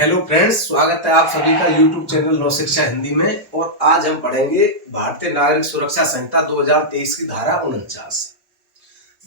Hello friends, स्वागत है आप सभी का यूट्यूब चैनल लो शिक्षा हिंदी में। और आज हम पढ़ेंगे भारतीय नागरिक सुरक्षा संहिता 2023 की धारा 49।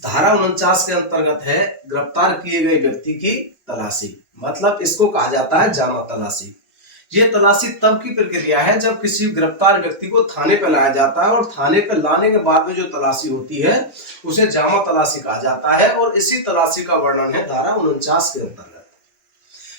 धारा 49 के अंतर्गत है गिरफ्तार किए गए व्यक्ति की तलाशी। मतलब इसको कहा जाता है जामा तलाशी। ये तलाशी तब की प्रक्रिया है जब किसी गिरफ्तार व्यक्ति को थाने पर लाया जाता है और थाने पर लाने के बाद में जो तलाशी होती है उसे जामा तलाशी कहा जाता है। और इसी तलाशी का वर्णन है धारा 49 के अंतर्गत।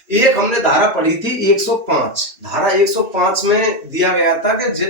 एक हमने धारा पढ़ी थी 105। धारा 105 में दिया गया था कि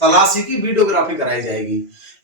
तलाशी की वीडियोग्राफी कराई जाएगी,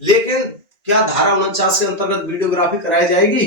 लेकिन क्या धारा 49 के अंतर्गत वीडियोग्राफी कराई जाएगी?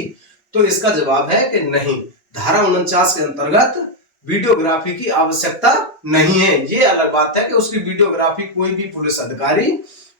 तो इसका जवाब है कि नहीं। धारा 49 के अंतर्गत वीडियोग्राफी की आवश्यकता नहीं है। ये अलग बात है कि उसकी वीडियोग्राफी कोई भी पुलिस अधिकारी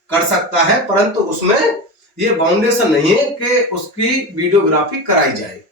कर सकता है, परंतु उसमें ये बाउंडेशन नहीं है कि उसकी वीडियोग्राफी कराई जाए।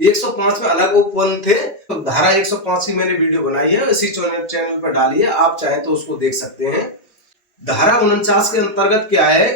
105 में अलग उपबंध थे, तो धारा 105 की मैंने वीडियो बनाई है, इसी चैनल पर डाली है, आप चाहें तो उसको देख सकते हैं। धारा 49 के अंतर्गत क्या है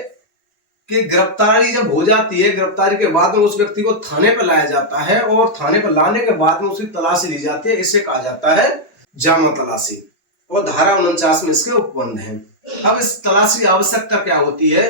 कि गिरफ्तारी जब हो जाती है, गिरफ्तारी के बाद में उस व्यक्ति को थाने पर लाया जाता है और थाने पर लाने के बाद में उसकी तलाशी ली जाती है। इसे कहा जाता है जामा तलाशी और धारा 49 में इसके उपबंध हैं। अब इस तलाशी की आवश्यकता क्या होती है?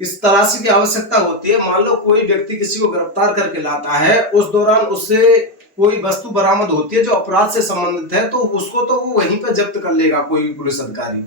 इस तलाशी की आवश्यकता होती है, मान लो कोई व्यक्ति किसी को गिरफ्तार करके लाता है, उस दौरान उससे कोई वस्तु बरामद होती है जो अपराध से संबंधित है, तो उसको तो वो वहीं पर जब्त कर लेगा कोई पुलिस अधिकारी।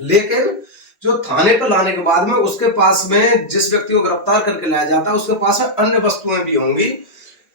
लेकिन जो थाने पर लाने के बाद में उसके पास में जिस व्यक्ति को गिरफ्तार करके लाया जाता है उसके पास में अन्य वस्तुएं भी होंगी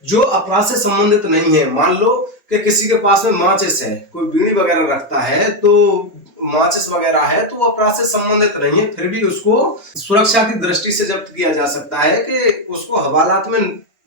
जो अपराध से संबंधित नहीं है। मान लो कि किसी के पास में माचिस है, कोई बीड़ी वगैरह रखता है, तो माचिस वगैरह है तो वो अपराध से संबंधित नहीं है, फिर भी उसको सुरक्षा की दृष्टि से जब्त किया जा सकता है कि उसको हवालात में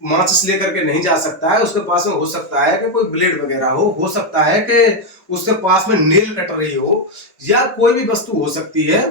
माचिस लेकर के नहीं जा सकता है। उसके पास में हो सकता है कि कोई ब्लेड वगैरह हो सकता है कि उसके पास में नेल कटरी हो, या कोई भी वस्तु हो सकती है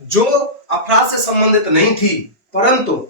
जो अपराध से संबंधित नहीं थी, परंतु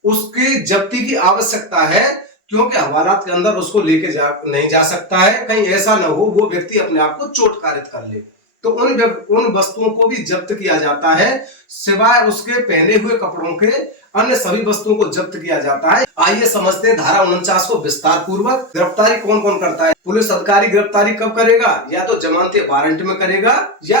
उसकी जब्ती की आवश्यकता है क्योंकि हवालात के अंदर उसको लेके नहीं जा सकता है, कहीं ऐसा न हो वो व्यक्ति अपने आप को चोट कारित कर ले, तो उन वस्तुओं को भी जब्त किया जाता है। सिवाय उसके पहने हुए कपड़ों के अन्य सभी वस्तुओं को जब्त किया जाता है। आइए समझते हैं धारा 49 को विस्तार पूर्वक। गिरफ्तारी कौन कौन करता है? पुलिस अधिकारी गिरफ्तारी कब करेगा? या तो जमानती वारंट में करेगा या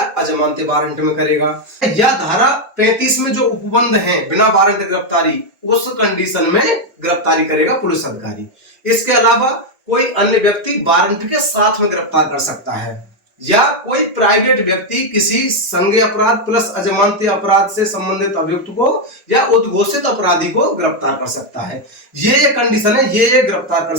अजमानती वारंट में करेगा। या धारा 35 में जो उपबंध है बिना वारंट गिरफ्तारी, उस कंडीशन में गिरफ्तारी करेगा पुलिस अधिकारी। इसके अलावा कोई अन्य व्यक्ति वारंट के साथ में गिरफ्तार कर सकता है, या कोई प्राइवेट व्यक्ति किसी संज्ञेय अपराध प्लस अजमानती अपराध से संबंधित अभियुक्त को या उद्घोषित अपराधी को गिरफ्तार कर सकता है। ये कंडीशन है, ये गिरफ्तार कर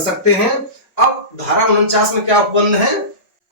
सकते हैं। अब धारा 49 में क्या उपबंध है?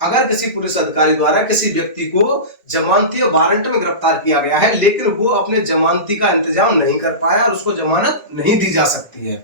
अगर किसी पुलिस अधिकारी द्वारा किसी व्यक्ति को जमानती और वारंट में गिरफ्तार किया गया है, लेकिन वो अपने जमानती का इंतजाम नहीं कर पाया और उसको जमानत नहीं दी जा सकती है।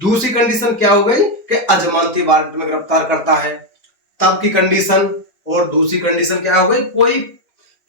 दूसरी कंडीशन क्या हो गई कि अजमानती वारंट में गिरफ्तार करता है, तब की कंडीशन। और दूसरी कंडीशन क्या हो गई? कोई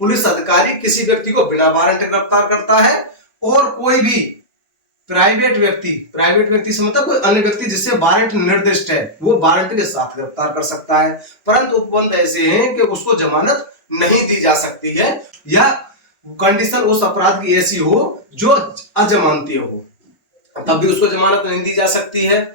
पुलिस अधिकारी किसी व्यक्ति को बिना वारंट गिरफ्तार करता है और कोई भी प्राइवेट व्यक्ति से मतलब कोई अन्य व्यक्ति जिससे वारंट निर्दिष्ट है, वो वारंट के साथ गिरफ्तार कर सकता है। परंतु उपबंध ऐसे हैं कि उसको जमानत नहीं दी जा सकती है, या कंडीशन उस अपराध की ऐसी हो जो अजमानती हो, तब भी उसको जमानत नहीं दी जा सकती है।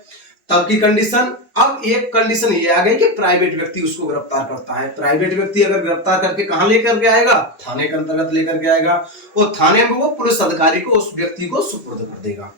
तब की कंडीशन। अब एक कंडीशन ये आ गई कि प्राइवेट व्यक्ति उसको गिरफ्तार करता है। प्राइवेट व्यक्ति अगर गिरफ्तार करके कहां लेकर के आएगा? थाने के अंतर्गत लेकर के आएगा, और थाने में वो पुलिस अधिकारी को उस व्यक्ति को सुपुर्द कर देगा।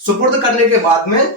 सुपुर्द करने के बाद में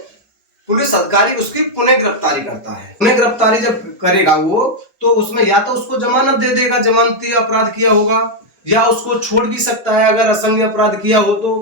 पुलिस अधिकारी उसकी पुनः गिरफ्तारी करता है। पुनः गिरफ्तारी जब करेगा वो, तो उसमें या तो उसको जमानत दे देगा जमानती अपराध किया होगा, या उसको छोड़ भी सकता है अगर असंज्ञेय अपराध किया हो तो।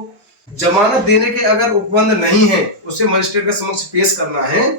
जमानत देने के अगर उपबंध नहीं है, उसे मजिस्ट्रेट के समक्ष पेश करना है,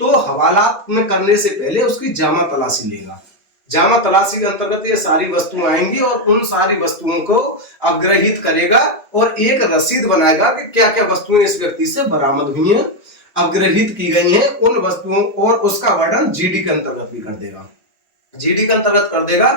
तो हवालात में करने से पहले उसकी जामा तलाशी लेगा। जामा तलाशी के अंतर्गत ये सारी वस्तुएं आएंगी और उन सारी वस्तुओं को अग्रहित करेगा और एक रसीद बनाएगा कि क्या क्या वस्तुएं इस व्यक्ति से बरामद हुई हैं, अग्रहित की गई हैं उन वस्तुओं, और उसका वर्णन जीडी के अंतर्गत भी कर देगा। जीडी के अंतर्गत कर देगा।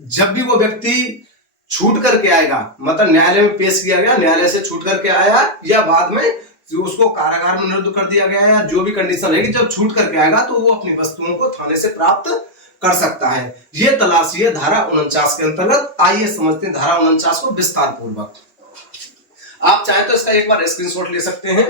जब भी वो व्यक्ति छूट करके आएगा, मतलब न्यायालय में पेश किया गया, न्यायालय से छूट करके आया, या बाद में उसको कारागार में निरुद्ध कर दिया गया, या जो भी कंडीशन रहेगी, जब छूट करके आएगा तो वो अपनी वस्तुओं को थाने से प्राप्त कर सकता है। ये तलाशी है धारा 49 के अंतर्गत। आइए समझते हैं धारा 49 को विस्तार पूर्वक। आप चाहे तो इसका एक बार स्क्रीनशॉट ले सकते हैं।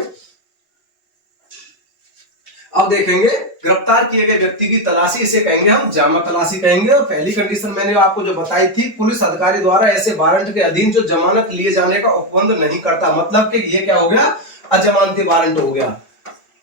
अब देखेंगे गिरफ्तार किए गए व्यक्ति की तलाशी, इसे कहेंगे हम जामा तलाशी कहेंगे। और पहली कंडीशन मैंने आपको जो बताई थी, पुलिस अधिकारी द्वारा ऐसे वारंट के अधीन जो जमानत लिए जाने का उपबंध नहीं करता, मतलब कि ये क्या हो गया, अजमानती वारंट हो गया,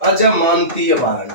अजमानतीय वारंट,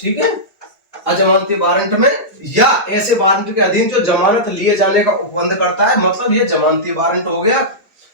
ठीक है। अजमानती वारंट में या ऐसे वारंट के अधीन जो जमानत लिए जाने का उपबंध करता है, मतलब ये जमानती वारंट हो गया।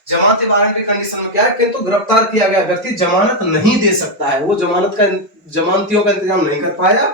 जमानती वारंट की कंडीशन में क्या है, किंतु गिरफ्तार किया गया व्यक्ति जमानत नहीं दे सकता है, वो जमानतियों का इंतजाम नहीं कर पाया,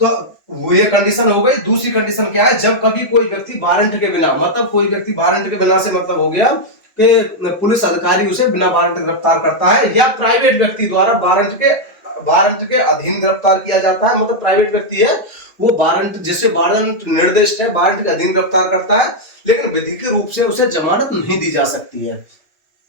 तो वो ये कंडीशन हो गई। दूसरी कंडीशन क्या है, जब कभी कोई व्यक्ति वारंट के बिना, मतलब कोई व्यक्ति वारंट के बिना से मतलब हो गया कि पुलिस अधिकारी उसे बिना वारंट गिरफ्तार करता है, या प्राइवेट व्यक्ति द्वारा वारंट के अधीन गिरफ्तार किया जाता है, मतलब प्राइवेट व्यक्ति है वो वारंट, जिससे वारंट निर्दिष्ट है, वारंट के अधीन गिरफ्तार करता है, लेकिन विधिक रूप से उसे जमानत नहीं दी जा सकती है,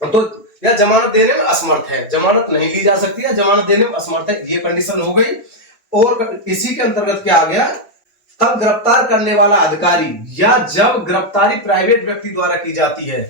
तो या जमानत देने में असमर्थ है, जमानत नहीं ली जा सकती है, जमानत देने में असमर्थ है, ये कंडीशन हो गई। और इसी के अंतर्गत क्या आ गया, तब गिरफ्तार करने वाला अधिकारी या जब गिरफ्तारी प्राइवेट व्यक्ति द्वारा की जाती है,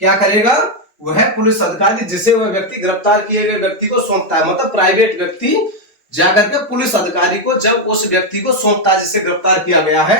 क्या करेगा, वह पुलिस अधिकारी जिसे वह व्यक्ति गिरफ्तार किए गए व्यक्ति को सौंपता है, मतलब प्राइवेट व्यक्ति जाकर के पुलिस अधिकारी को जब उस व्यक्ति को सौंपता है जिसे गिरफ्तार किया गया है,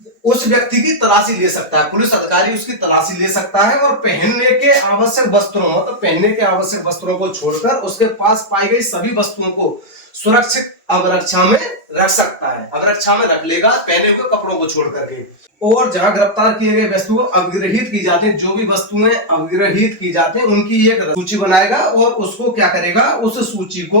उस व्यक्ति की तलाशी ले सकता है, पुलिस अधिकारी उसकी तलाशी ले सकता है, और पहनने के आवश्यक वस्त्रों, मतलब पहनने के आवश्यक वस्त्रों को छोड़कर उसके पास पाई गई सभी वस्तुओं को सुरक्षित अवरक्षा में रख सकता है, अवरक्षा में रख लेगा पहने हुए कपड़ों को छोड़ करके। और जहां गिरफ्तार किए गए वस्तुएं अवग्रहित की जाती हैं, जो भी वस्तुएं अवग्रहित की जाती हैं उनकी एक सूची बनाएगा और उसको क्या करेगा, उस सूची को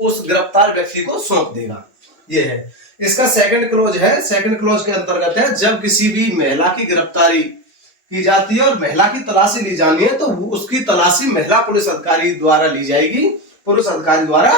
उस गिरफ्तार व्यक्ति को सौंप देगा। ये है इसका सेकंड क्लॉज है। सेकंड क्लॉज के अंतर्गत है, जब किसी भी महिला की गिरफ्तारी की जाती है और महिला की तलाशी ली जानी है, तो उसकी तलाशी महिला पुलिस अधिकारी द्वारा ली जाएगी, पुरुष अधिकारी द्वारा,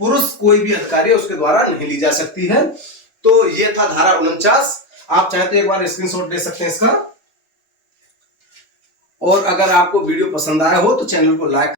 पुरुष कोई भी अधिकारी उसके द्वारा नहीं ली जा सकती है। तो ये था धारा 49। आप चाहे तो एक बार स्क्रीनशॉट ले सकते हैं इसका। और अगर आपको वीडियो पसंद आया हो तो चैनल को लाइक